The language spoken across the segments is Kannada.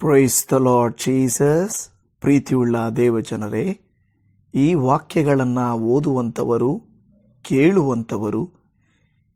Price the Lord Jesus. ಪ್ರೀತಿಯುಳ್ಳ ದೇವಜನರೇ, ಈ ವಾಕ್ಯಗಳನ್ನು ಓದುವಂಥವರು, ಕೇಳುವಂಥವರು,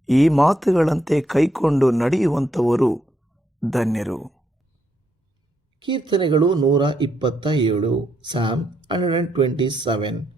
ಈ ಮಾತುಗಳಂತೆ ಕೈಕೊಂಡು ನಡೆಯುವಂಥವರು ಧನ್ಯರು. ಕೀರ್ತನೆಗಳು 127, ಸಾಮ್ 127.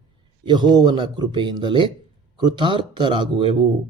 ಯೆಹೋವನ ಕೃಪೆಯಿಂದಲೇ ಕೃತಾರ್ಥರಾಗುವೆವು.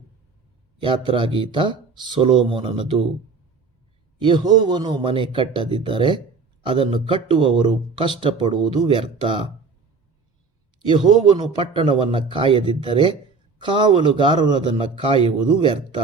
ಯಾತ್ರಾಗೀತ ಸೊಲೊಮೋನನದು. ಯೆಹೋವನು ಮನೆ ಕಟ್ಟದಿದ್ದರೆ ಅದನ್ನು ಕಟ್ಟುವವರು ಕಷ್ಟಪಡುವುದು ವ್ಯರ್ಥ. ಯೆಹೋವನು ಪಟ್ಟಣವನ್ನು ಕಾಯದಿದ್ದರೆ ಕಾವಲುಗಾರರು ಅದನ್ನು ಕಾಯುವುದು ವ್ಯರ್ಥ.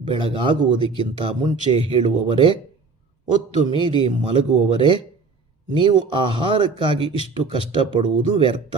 ಬೆಳಗಾಗುವುದಕ್ಕಿಂತ ಮುಂಚೆ ಹೇಳುವವರೇ, ಹೊತ್ತು ಮೀರಿ ಮಲಗುವವರೇ, ನೀವು ಆಹಾರಕ್ಕಾಗಿ ಇಷ್ಟು ಕಷ್ಟಪಡುವುದು ವ್ಯರ್ಥ.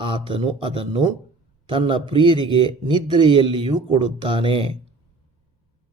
ಆತನು ಅದನ್ನು ತನ್ನ ಪ್ರಿಯರಿಗೆ ನಿದ್ರೆಯಲ್ಲಿಯೂ ಕೊಡುತ್ತಾನೆ.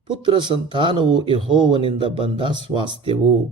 ಪುತ್ರ ಸಂತಾನವು ಯೆಹೋವನಿಂದ ಬಂದ ಸ್ವಾಸ್ಥ್ಯವು,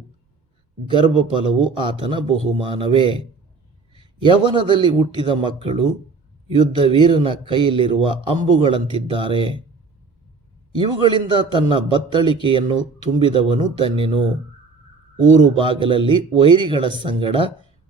ಗರ್ಭಫಲವು ಆತನ ಬಹುಮಾನವೇ. ಯೌವನದಲ್ಲಿ ಹುಟ್ಟಿದ ಮಕ್ಕಳು ಯುದ್ಧವೀರನ ಕೈಯಲ್ಲಿರುವ ಅಂಬುಗಳಂತಿದ್ದಾರೆ. ಇವುಗಳಿಂದ ತನ್ನ ಬತ್ತಳಿಕೆಯನ್ನು ತುಂಬಿದವನು ಧನ್ಯನು. ಊರು ಬಾಗಲಲ್ಲಿ ವೈರಿಗಳ ಸಂಗಡ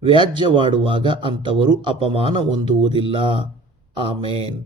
ವ್ಯಾಜ್ಯವಾಡುವಾಗ ಅಂಥವರು ಅಪಮಾನ ಹೊಂದುವುದಿಲ್ಲ. ಆಮೇನ್.